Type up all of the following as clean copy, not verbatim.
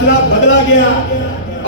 फैसला बदला गया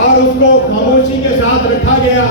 और उसको खामोशी के साथ रखा गया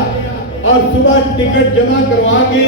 और सुबह टिकट जमा करवा के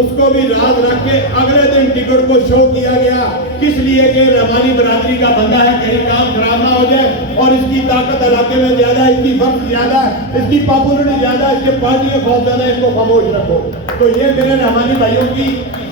उसको भी रात रख के अगले दिन टिकट को शो किया गया। किस लिए कि रहमानी बरादरी का बंदा है, कहीं काम खराब ना हो जाए और इसकी ताकत इलाके में ज्यादा है, इसकी वक्त ज्यादा है, इसकी पॉपुलरिटी ज्यादा है, इसके पार्टी का खौफ ज्यादा है, इसको खामोश रखो। तो ये मेरे रहमानी भाइयों की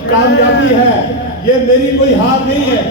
कामयाबी है, ये मेरी कोई हार नहीं है,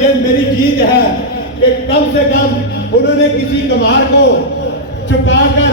ये मेरी जीत है कि कम से कम उन्होंने किसी कमार को छुपाकर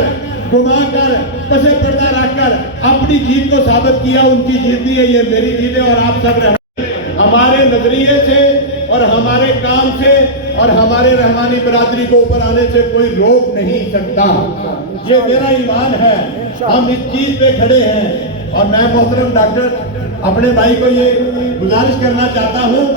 घुमाकर पसे पर्दा रखकर अपनी जीत को साबित किया। उनकी जीत नहीं है, ये मेरी जीत है। और आप सब हमारे नजरिए से और हमारे काम से और हमारे रहमानी बरादरी को ऊपर आने से कोई रोक नहीं सकता। ये मेरा ईमान है, हम इस चीज पे खड़े हैं। और मैं मोहतरम डॉक्टर अपने भाई को ये गुजारिश करना चाहता हूँ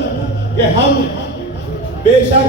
कि हम बेशक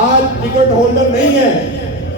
आज टिकट होल्डर नहीं है,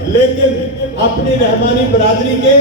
लेकिन अपनी रहमानी बरादरी के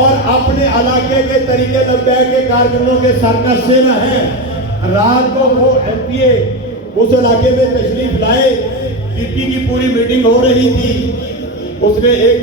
और अपने इलाके के तरीके लब्बैक के कारकुनों के सरकश से न है। रात को वो एमपीए उस इलाके में तशरीफ लाए, पीपी की पूरी मीटिंग हो रही थी। उसने एक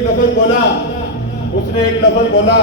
लफ्ज बोला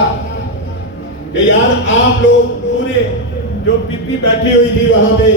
कि यार आप लोग पूरे जो पीपी बैठी हुई थी वहां पे,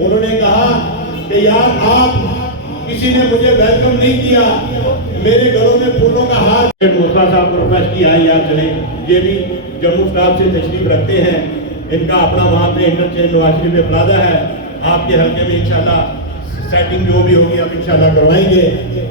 उन्होंने कहा कि यार आप किसी ने मुझे वेलकम नहीं किया, मेरे घरों में फूलों का हार। मूसा साहब को रिक्वेस्ट किया है यार चले, ये भी जम्मू स्टाफ से तशरीफ रखते हैं, इनका अपना वहाँ पे इंटरचेंज नवाज में प्लाजा है, आपके हल्के में इंशाल्लाह सेटिंग जो भी होगी आप इंशाल्लाह करवाएंगे।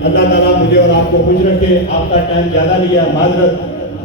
अल्लाह ताला मुझे और आपको खुश रखे। आपका टाइम ज़्यादा लिया, माजरत।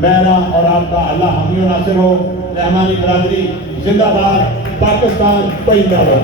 मेरा और आपका अल्लाह हामी और नासिर हो। रहमानी बरादरी जिंदाबाद, पाकिस्तान जिंदाबाद।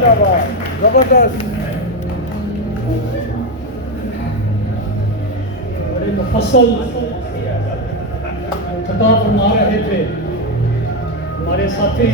जबरदस्त मुफस्सल खिताब फरमा रहे थे हमारे साथी।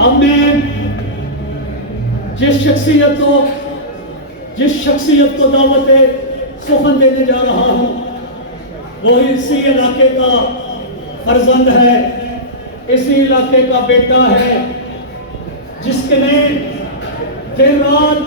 हमने जिस शख्सियत को दावत सुखन देने जा रहा हूं, वो इसी इलाके का फर्जंद है, इसी इलाके का बेटा है, जिसके ने दिन रात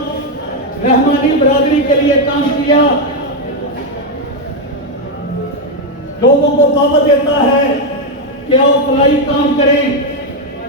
रहमानी बरादरी के लिए काम किया, लोगों को दावत देता है कि आओ फलाई काम करें,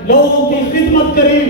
लोगों की खिदमत करें।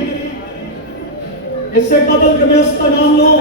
इससे कबल के मैं उसका नाम लूं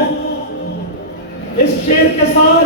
इस शेर के साथ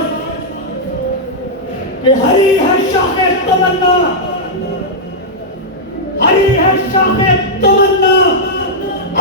कि हरी है शाखे तमन्ना, हरी है शाखे तमन्ना,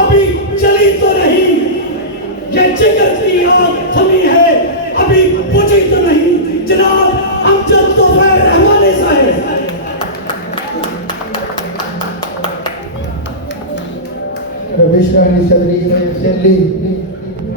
अभी चली तो नहीं, ये जिगर की आग थमी है, अभी बुझी तो नहीं। जनाब अमजद तोफैल रहमानी साहब। रबिशरानी सदरी असेंबली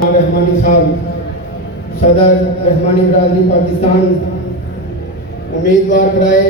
रहमानी साहब, सदर रहमानी बरादरी पाकिस्तान, उम्मीदवार कराए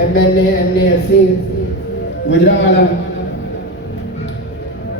MNA NA अस्सी गुजरावाला।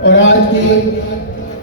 और आज की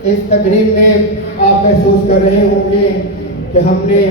इस तकरीब में आप महसूस कर रहे होंगे कि हमने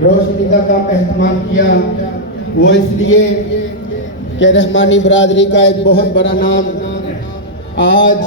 रोशनी का कम एहतमाम किया, वो इसलिए कि रहमानी बरादरी का एक बहुत बड़ा नाम आज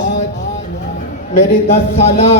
मेरी 10 साला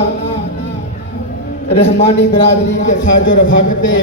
रहमानी बरादरी के साथ जो रफाकतें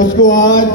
उसको आज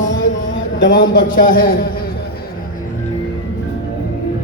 दवाम बख्शा है।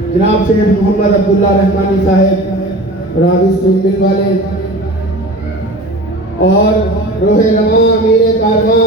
जनाब शेख मोहम्मद अब्दुल्ला रहमानी साहब रावी स्टील मिल वाले और रोहे लवा अमीर कारवां,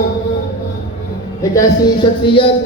एक ऐसी शख्सियत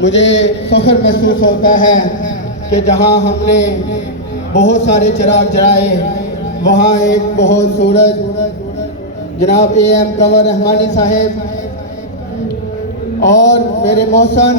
मुझे फख्र महसूस होता है कि जहां हमने बहुत सारे चिराग जलाए, वहाँ एक बहुत सूरज जनाब AM कंवर रहमानी साहब और मेरे मौसन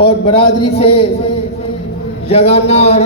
और बरादरी से जगाना और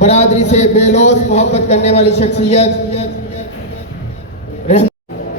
बरादरी से बेलोस मोहब्बत करने वाली शख्सियत,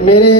मेरे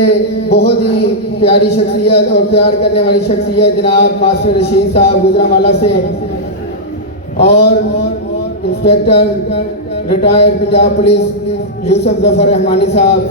बहुत ही प्यारी शख्सियत और प्यार करने वाली शख्सियत जनाब मास्टर रशीद साहब गुजरांवाला से और inspector retired Punjab police Yusuf Zafar Rahmani साहब,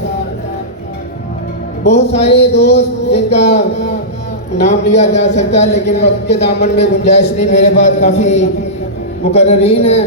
बहुत सारे दोस्त जिनका नाम लिया जा सकता है लेकिन वक्त के दामन में गुंजाइश नहीं। मेरे पास काफ़ी मुकर्ररीन हैं।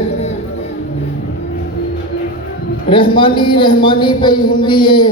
रहमानी रहमानी पई हुंदी है,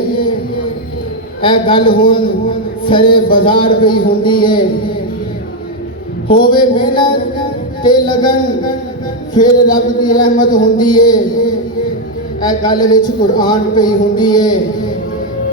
ए गल हुन सरे बाजार पई हुंदी है। होवे मेहनत ते लगन फिर रब दी रहमत हुंदी है, ए गल विच कुरान पई हुंदी है।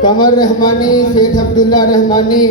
कमर रहमानी, सेठ अब्दुल्ला रहमानी,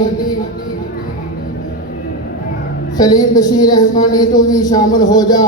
सलीम बशीर रहमानी तो भी शामिल हो जा,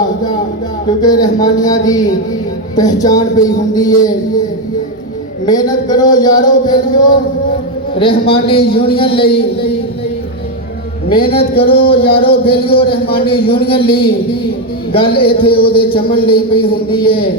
क्योंकि रहमानिया दी पहचान पई हुंदी है। मेहनत करो यारो बेलियो रहमानी यूनियन लई, मेहनत करो यारो बेलियो रहमानी यूनियन लई, गल इत्थे ओदे चमन लई पई हुंदी है।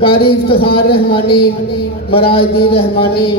कारी इफ्तिखार रहमानी, मराजदी रहमानी,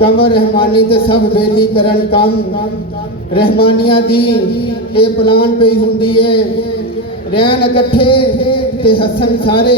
कमर रहमानी ते सब बेली करन कम रहमानिया दी ये प्लान पई हुंदी है। रहन इकट्ठे ते हसन सारे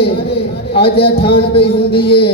अज ए ठान पई हुंदी है।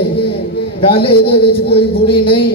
गल इहदे विच कोई बुरी नहीं,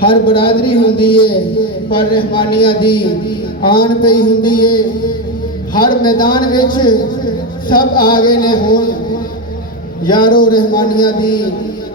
हर बरादरी हुंदी है, पर रहमानिया दी आन पई हुंदी है। हर मैदान विच सब आ गए ने हुण, यारो रहमानिया दी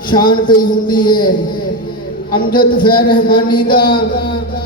शान पई हुंदी है। अमजद फैर रहमानी दा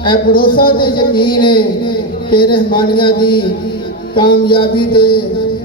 ए भरोसा ते यकीन है कि रहमानिया दी कामयाबी ते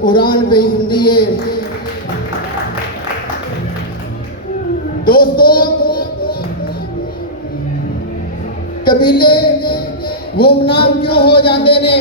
उड़ान पई हुंदी है। दोस्तों, कबीले गुमनाम क्यों हो जाते ने?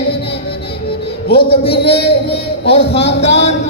वो कबीले और खानदान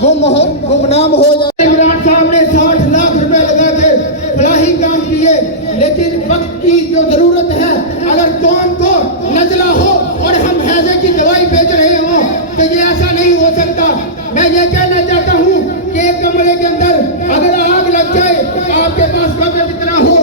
गुमनाम हो जाते। इमरान साहब ने 60 लाख रुपए लगा के फलाही काम किए, लेकिन वक्त की जो जरूरत है, अगर कौम को नजला हो और हम हैजे की दवाई बेच रहे हो तो ये ऐसा नहीं हो सकता। मैं ये कहना चाहता हूँ कि एक कमरे के अंदर अगर आग लग जाए, आपके पास वक्त इतना हो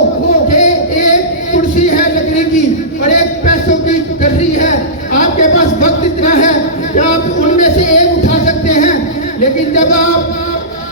कि एक कुर्सी है लकड़ी की और एक पैसों की गठरी है, आपके पास वक्त इतना है कि आप उनमें से एक उठा सकते हैं। लेकिन जब आप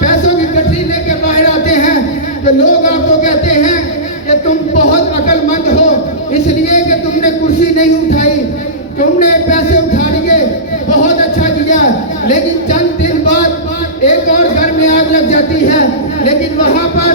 पैसों की गठरी लेके बाहर आते हैं तो लोग आपको कहते हैं कि तुम बहुत अक्लमंद हो, इसलिए कि तुमने कुर्सी नहीं उठाई, तुमने पैसे उठा लिए, बहुत अच्छा किया। लेकिन चंद दिन बाद एक और घर में आग लग जाती है, लेकिन वहां पर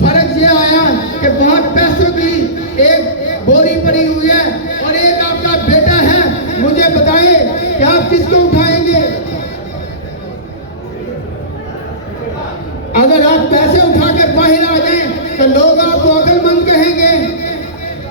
फर्क ये आया कि वहां पैसों की एक बोरी पड़ी हुई है और एक आपका बेटा है। मुझे बताइए कि आप किसको उठाएंगे? अगर आप पैसे उठाकर बाहर आ जाएं तो लोग आपको अक्लमंद कहेंगे?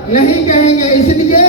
नहीं कहेंगे। इसलिए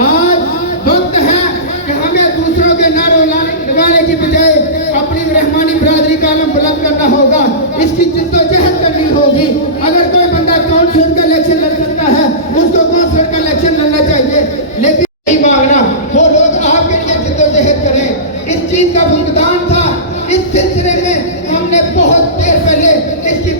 आज वक्त है कि हमें दूसरों के नारों लगाने की बजाय अपनी रहमानी बरादरी का आलम बुलंद करना होगा, इसकी जिद्दोजहद करनी होगी। अगर कोई बंदा काउंसिल का इलेक्शन लड़ सकता है, उसको काउंसिल का इलेक्शन लड़ना चाहिए, लेकिन नहीं मांगना। वो लोग आपके लिए जिद्दोजहद करें, इस चीज का भुगतान था। इस सिलसिले में हमने बहुत देर पहले इसकी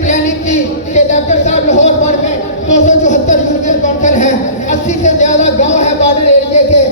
प्लानिंग की कि डॉक्टर साहब लाहौर भर में 274 यूनियन काउंसिल है, 80 से ज्यादा गांव है बॉर्डर एरिया के,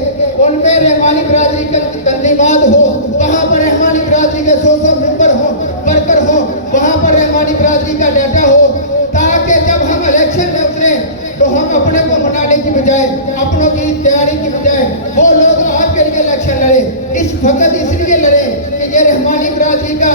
उनमें रहमानी बरादरी का तंजीमात हो, वहाँ पर रहमानी बरादरी के 100 मेंबर हो, वर्कर हो, वहाँ पर रहमानी बरादरी का डाटा हो, ताकि जब हम इलेक्शन में उतरे तो हम अपने को मनाने की बजाय, अपनों की तैयारी की बजाय वो लोग आपके लिए इलेक्शन लड़े। इस वक्त इसलिए लड़े कि ये रहमानी बरादरी का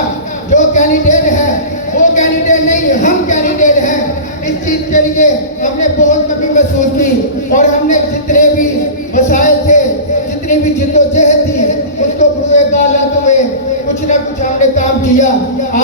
जो कैंडिडेट है वो कैंडिडेट नहीं, हम कैंडिडेट हैं। इस चीज के लिए हमने बहुत कमी महसूस की और हमने जितने भी वसाइल थे, जितनी भी जिद्दोजहद थी, उसको पूरे कालात हुए कुछ ना कुछ हमने काम किया।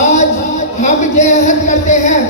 आज हम ये अहद करते हैं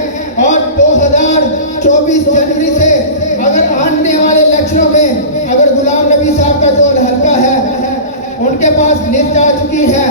और 2024 जनवरी से अगर आने वाले इलेक्शनों में अगर गुलाम नबी साहब का जो हल्का है उनके पास लिस्ट आ चुकी है,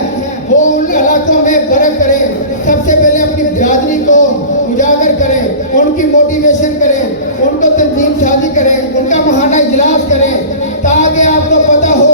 वो उन इलाकों में वर्क करें। सबसे पहले अपनी बिरादरी को उजागर करें, उनकी मोटिवेशन करें, उनको तंजीम साजी करें, उनका महाना इजलास करें, ताकि आपको पता हो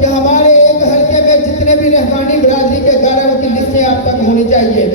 कि हमारे एक हल्के में जितने भी रहमानी बिरादरी के घर हैं उनकी लिस्टें आप तक होनी चाहिए।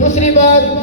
दूसरी बात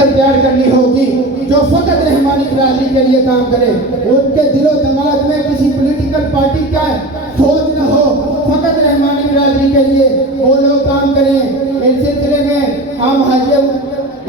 तैयार करनी होगी जो फकत रहमानी बिरादरी के लिए काम करे, उनके दिलो दिमाग में किसी पॉलिटिकल पार्टी का सोच न हो, फकत रहमानी बिरादरी के लिए वो लोग काम करें। इस सिलसिले में हम हाजी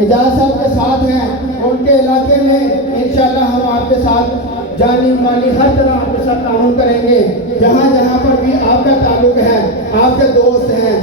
एजाज साहब के साथ हैं, उनके इलाके में इंशाल्लाह हम आपके साथ जानी माली हर तरह आपके साथ ताउन करेंगे। जहाँ जहाँ पर भी आपका ताल्लुक है, आपके दोस्त हैं,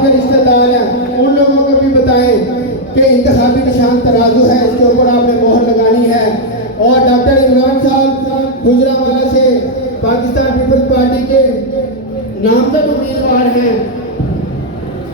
आपके रिश्तेदार हैं उन लोगों को भी बताएं कि इंतखाबी निशान तराजू है, इसके ऊपर आपने मोहर लगानी है। और डॉक्टर इमरान साहब गुजरांवाला से पाकिस्तान पीपल्स पार्टी के नामजद उम्मीदवार हैं,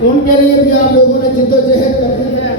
उनके लिए भी आप लोगों ने जिद्दोजहद करनी है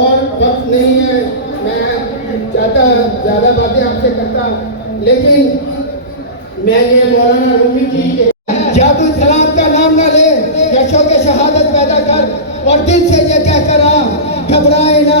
और वक्त नहीं है, मैं चाहता ज़्यादा बातें आपसे करता, लेकिन मैं ये मौलाना रूमी की जादू सलाम का नाम ना ले, यशो के शहादत पैदा कर और दिल से ये कह कर आ, घबराए ना,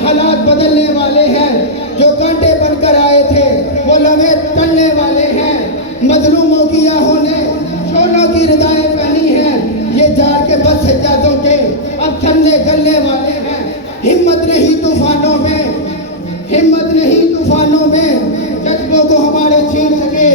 हालात बदलने वाले हैं, जो कांटे बनकर आए थे वो लम्हे तलने वाले हैं, मजलूमों की आहों ने शोरों की रिदाएं पहनी हैं, ये जार के बस सज्जादों के अब थमने गलने वाले हैं। हिम्मत नहीं तूफानों में, हिम्मत नहीं तूफानों में, जज्बों को हमारे छीन सके,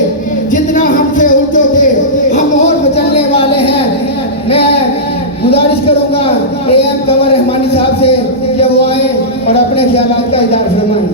जितना हमसे उलझोगे हम और बचलने वाले हैं। मैं गुजारिश करूंगा AM कंवर रहमानी साहब से कि वो आए और अपने ख्यालात का इज़हार फरमाएं।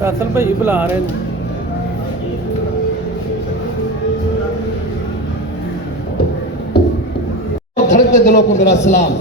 फैसल भाई बुला रहे हैं। धड़कते दिलों को मेरा सलाम,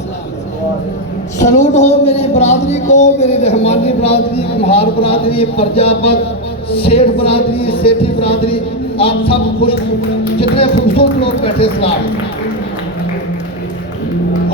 सलूट हो मेरी बरादरी को, मेरी रहमानी बरादरी, कुम्हार बरादरी, प्रजापत, सेठ बरादरी, सेठी बरादरी, आप सब खुश, जितने खूबसूरत लोग बैठे सलाम।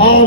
और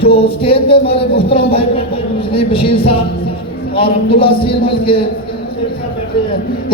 जो स्टेज पे हमारे मुहतरम भाई बैठे बशीर साहब और अब्दुल्ला सील मिल के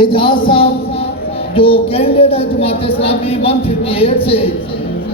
एजाज साहब जो कैंडिडेट है जमात इस्लामी 158 से,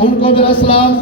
उनको मेरा सलाम।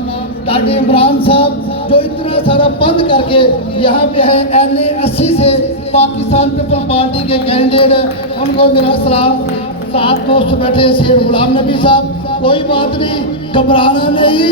डॉक्टर इमरान साहब जो इतना सारा बंद करके यहाँ पे है NA 80 से पाकिस्तान पीपल पार्टी के कैंडिडेट है, उनको मेरा सलाम। साथ दोस्त बैठे शेर गुलाम नबी साहब, कोई बात नहीं, घबराना नहीं,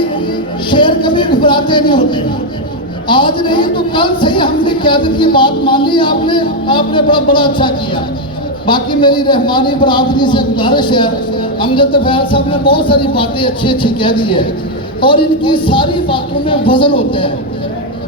शेर कभी घबराते नहीं होते, आज नहीं तो कल सही हमने क़यादत की बात मान ली, आपने बड़ा अच्छा किया। बाकी मेरी रहमानी बरादरी से गुजारिश है, अमजद तफैल साहब ने बहुत सारी बातें अच्छी कह दी है और इनकी सारी बातों में वजन होता है,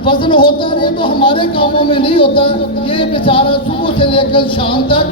वजन होता नहीं तो हमारे कामों में नहीं होता। ये बेचारा सुबह से लेकर शाम तक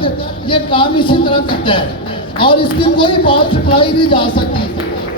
ये काम इसी तरह करता है और इसकी कोई बात छुपाई नहीं जा सकती।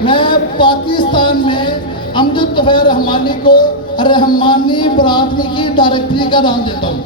मैं पाकिस्तान में अमजद तफैल रहमानी को रहमानी बरादरी की डायरेक्टरी का नाम देता हूँ,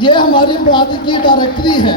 ये हमारी बरादरी की डायरेक्टरी है।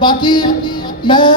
बाकी मैं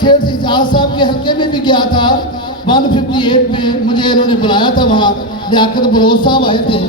शेख एजाज साहब के हल्के में भी गया था 158 में, मुझे इन्होंने बुलाया था, वहाँ लियाकत बलोच साहब आए थे,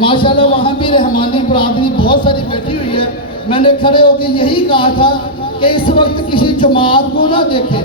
माशाल्लाह वहाँ भी रहमानी बरादरी बहुत सारी बैठी हुई है। मैंने खड़े होकर यही कहा था कि इस वक्त किसी जमात को ना देखे,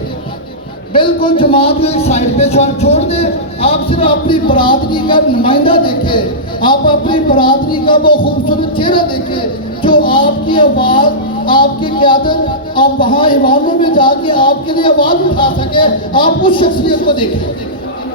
बिल्कुल जमात को एक साइड पे छोड़ दे, आप सिर्फ अपनी बरादरी का नुमाइंदा देखे, आप अपनी बरादरी का वो खूबसूरत चेहरा देखे जो आपकी आवाज़, आपकी क़यादत, आप वहाँ ईवानों में जाके आपके लिए आवाज़ उठा सके, आप उस शख्सियत को देखें।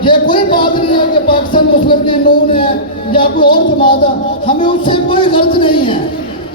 ये कोई बात नहीं है कि पाकिस्तान मुस्लिम लीग नून है या कोई और जमात है, हमें उससे कोई गर्ज नहीं है।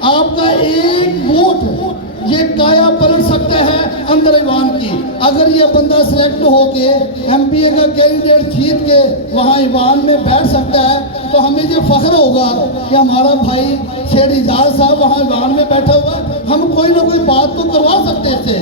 आपका एक वोट ये काया पलट सकता है अंदर ईवान की। अगर ये बंदा सिलेक्ट होके MPA का कैंडिडेट जीत के वहाँ ईवान में बैठ सकता है तो हमें ये फख्र होगा कि हमारा भाई शेर एजाज साहब वहाँ ईवान में बैठा हुआ, हम कोई ना कोई बात तो करवा सकते थे।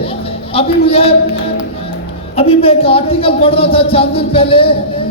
अभी मैं एक आर्टिकल पढ़ रहा था चंद दिन पहले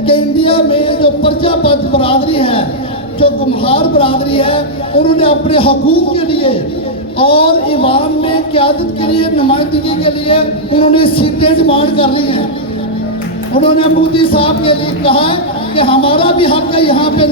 कि इंडिया में जो प्रजापत बरादरी है, जो कुम्हार बरादरी है, उन्होंने अपने हकूक़ के लिए और ईवान में क़यादत के लिए, नुमाइंदगी के लिए उन्होंने सीटें डिमांड कर ली हैं। उन्होंने मोदी साहब के लिए कहा है कि हमारा भी हक है यहाँ पे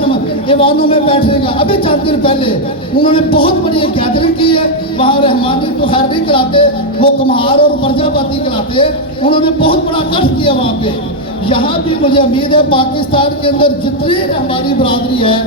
ईवानों में बैठने का। अभी 4 दिन पहले उन्होंने बहुत बड़ी गैदरिंग की है, वहाँ रहमानी तो खैर नहीं कराते, वो कुम्हार और प्रजापति कराते, उन्होंने बहुत बड़ा कष्ट किया वहाँ पे। यहाँ भी मुझे उम्मीद है पाकिस्तान के अंदर जितनी हमारी बरादरी है,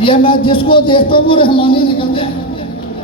ये मैं जिसको देखता हूँ वो रहमानी निकलते हैं,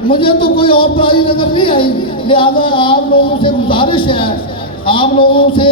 मुझे तो कोई और बरादरी नज़र नहीं आई। लिहाजा आप लोगों से गुजारिश है, आप लोगों से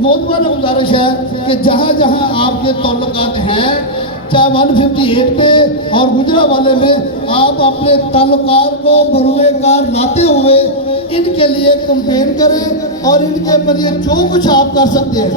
मोतबर गुजारिश है कि जहाँ जहाँ आपके ताल्लुकात हैं, चाहे 158 पे और गुजरांवाले में, आप अपने ताल्लुकात को बरूए कार लाते हुए इनके लिए कैंपेन करें और इनके लिए जो कुछ आप कर सकते हैं,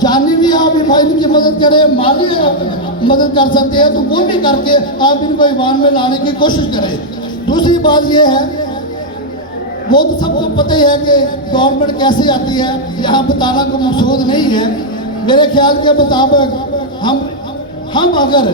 जानी भी आप इनकी मदद करें, माली मदद कर सकते हैं तो वो भी करके आप इनको ईवान में लाने की कोशिश करें। दूसरी बात ये है, वो तो सबको पता ही है कि गवर्नमेंट कैसे आती है, यहाँ बताना कोई मकसूद नहीं है। मेरे ख्याल के मुताबिक हम अगर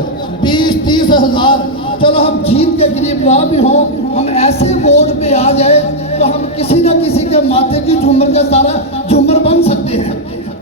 20-30 हज़ार, चलो हम जीत के करीब ना भी हों, हम ऐसे वोट पे आ जाए तो हम किसी न किसी के माथे की झूमर का सारा झूमर बन सकते हैं।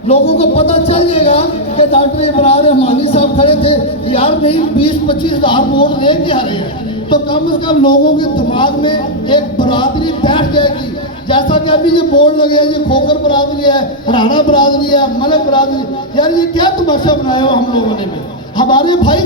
लोगों को पता चल जाएगा कि डॉक्टर इमरान रहमानी साहब खड़े थे, यार नहीं 20-25 हज़ार वोट लेके आ रहे हैं, तो कम से कम लोगों के दिमाग में एक बरादरी बैठ जाएगी। जैसा कि अभी ये बोर्ड लगे हैं, ये खोकर बरादरी है, राणा बरादरी है, मलिक बरादरी, यार ये क्या तमाशा बनाया हुआ हम लोगों ने भी। हमारे भाई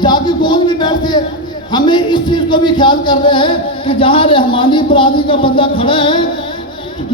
जाके गोद में बैठते हैं। हमें इस चीज़ को भी ख्याल कर रहे हैं कि जहाँ रहमानी बरादरी का बंदा खड़ा है,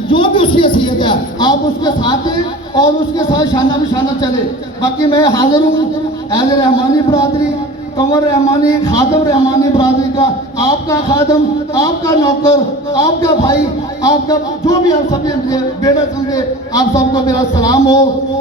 जो भी उसकी हैसियत है आप उसके साथ हैं और उसके साथ शाना बिशाना चले। बाकी मैं हाजिर हूँ अहले रहमानी बरादरी, कंवर रहमानी, खादम रहमानी बरादरी का, आपका खादम, आपका नौकर, आपका भाई, आपका जो भी आप सभी बेटा समझे, आप सबको मेरा सलाम हो।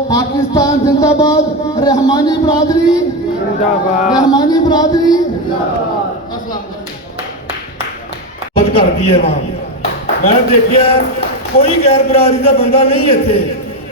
पाकिस्तान जिंदाबाद, रहमानी बरादरी जिंदाबाद, रहमानी बरादरी बंद कर दी है वहां। मैं देखिया कोई गैर बरादरी का बंदा नहीं इत्थे,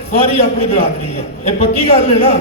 सारी अपनी बरादरी है। ये पक्की गल है ना,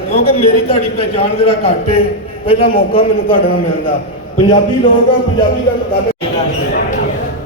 क्योंकि मेरी ਤੁਹਾਡੀ पहचान जरा घट है, पहला मौका मैनूं ਤੁਹਾਡੇ ਨਾਲ मिलदा। पंजाबी लोग पंजाबी गल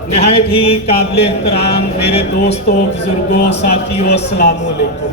नहायत ही काबिल एहतराम मेरे दोस्तों, बुजुर्गों, साथियों, अस्सलाम वालेकुम।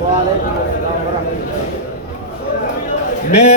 मैं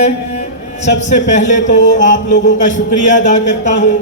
सबसे पहले तो आप लोगों का शुक्रिया अदा करता हूँ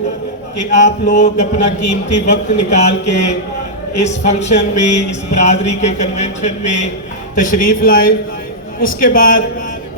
कि आप लोग अपना कीमती वक्त निकाल के इस फंक्शन में, इस बरादरी के कन्वेंशन में तशरीफ़ लाए। उसके बाद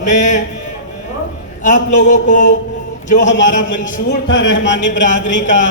मैं आप लोगों को जो हमारा मंशूर था रहमानी बरादरी का,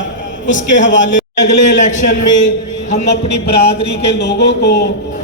उसके हवाले अगले इलेक्शन में हम अपनी बरादरी के लोगों को,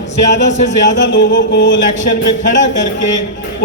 ज़्यादा से ज़्यादा लोगों को इलेक्शन में खड़ा करके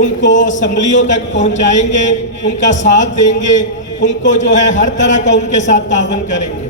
उनको असम्बलियों तक पहुंचाएंगे, उनका साथ देंगे, उनको जो है हर तरह का उनके साथ तावन करेंगे।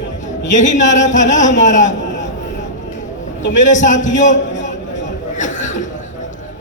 यही नारा था ना हमारा। तो मेरे साथियों,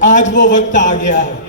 आज वो वक्त आ गया है,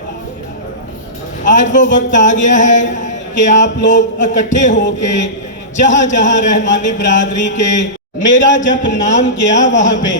आज वो वक्त आ गया है कि आप लोग इकट्ठे होके जहाँ जहाँ रहमानी बरादरी के, मेरा जब नाम गया वहाँ पे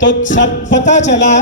तो सब पता चला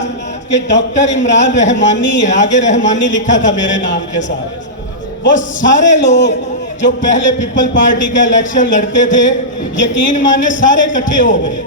कि डॉक्टर इमरान रहमानी है, आगे रहमानी लिखा था मेरे नाम के साथ। वो सारे लोग जो पहले पीपल पार्टी का इलेक्शन लड़ते थे, यकीन माने सारे इकट्ठे हो गए।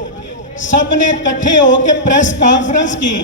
सब ने इकट्ठे होकर प्रेस कॉन्फ्रेंस की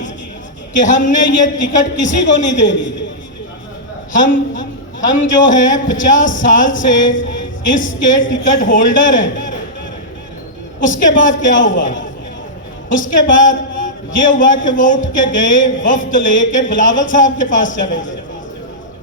कि हमने ये टिकट किसी को नहीं देनी। हम जो है 50 साल से इसके टिकट होल्डर हैं। उसके बाद क्या हुआ? उसके बाद ये हुआ कि वो उठ के गए, वफ्द लेके बिलावल साहब के पास चले गए।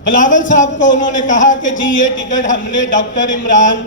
बिलावल साहब को उन्होंने कहा कि जी ये टिकट हमने डॉक्टर इमरान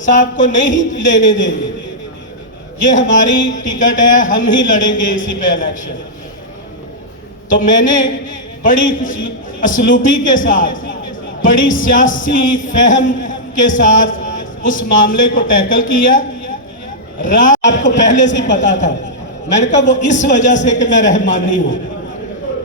साहब को नहीं लेने देंगे, ये हमारी टिकट है, हम ही लड़ेंगे इसी पे इलेक्शन। तो मैंने बड़ी असलूबी के साथ, बड़ी सियासी फहम के साथ उस मामले को टैकल किया। रात आपको पहले से ही पता था। मैंने कहा वो इस वजह से कि मैं रहमानी हूँ।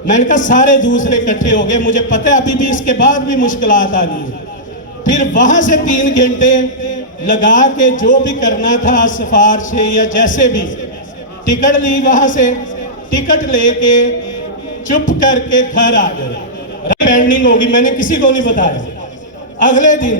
मैंने कहा सारे दूसरे इकट्ठे हो गए, मुझे पता है अभी भी इसके बाद भी मुश्किलात आ रही है। फिर वहाँ से 3 घंटे लगा के जो भी करना था, सिफारिश या जैसे भी, टिकट ली, वहाँ से टिकट लेके चुप करके घर आ गए। पेंडिंग होगी, मैंने किसी को नहीं बताया। अगले दिन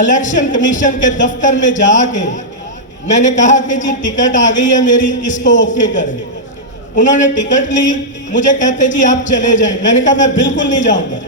इलेक्शन कमीशन के दफ्तर में जाके मैंने कहा कि जी टिकट आ गई है मेरी, इसको ओके करें। उन्होंने टिकट ली, मुझे कहते जी आप चले जाएं। मैंने कहा मैं बिल्कुल नहीं जाऊंगा।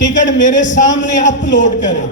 टिकट मेरे सामने अपलोड करें,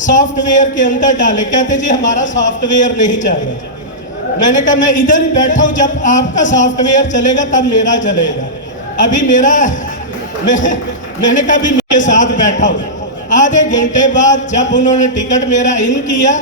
सॉफ्टवेयर के अंदर डाले, कहते जी हमारा सॉफ्टवेयर नहीं चलेगा। मैंने कहा मैं इधर ही बैठा हूँ, जब आपका सॉफ्टवेयर चलेगा तब मेरा चलेगा। अभी मेरा मैंने कहा अभी मेरे साथ बैठा हूँ। आधे घंटे बाद जब उन्होंने टिकट मेरा इन किया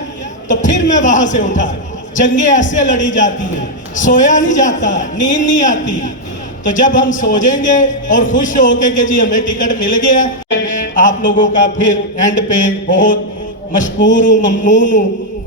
तो फिर मैं वहाँ से उठा। जंगें ऐसे लड़ी जाती हैं, सोया नहीं जाता, नींद नहीं आती। तो जब हम सो जाएंगे और खुश होके कि जी हमें टिकट मिल गया, आप लोगों का फिर एंड पे बहुत मशकूर हूँ, ममनून हूँ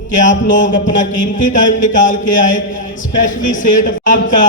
कि आप लोग अपना कीमती टाइम निकाल के आए। स्पेशली सेठ साहब का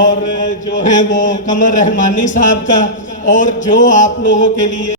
और जो है वो कमर रहमानी साहब का, और जो आप लोगों के लिए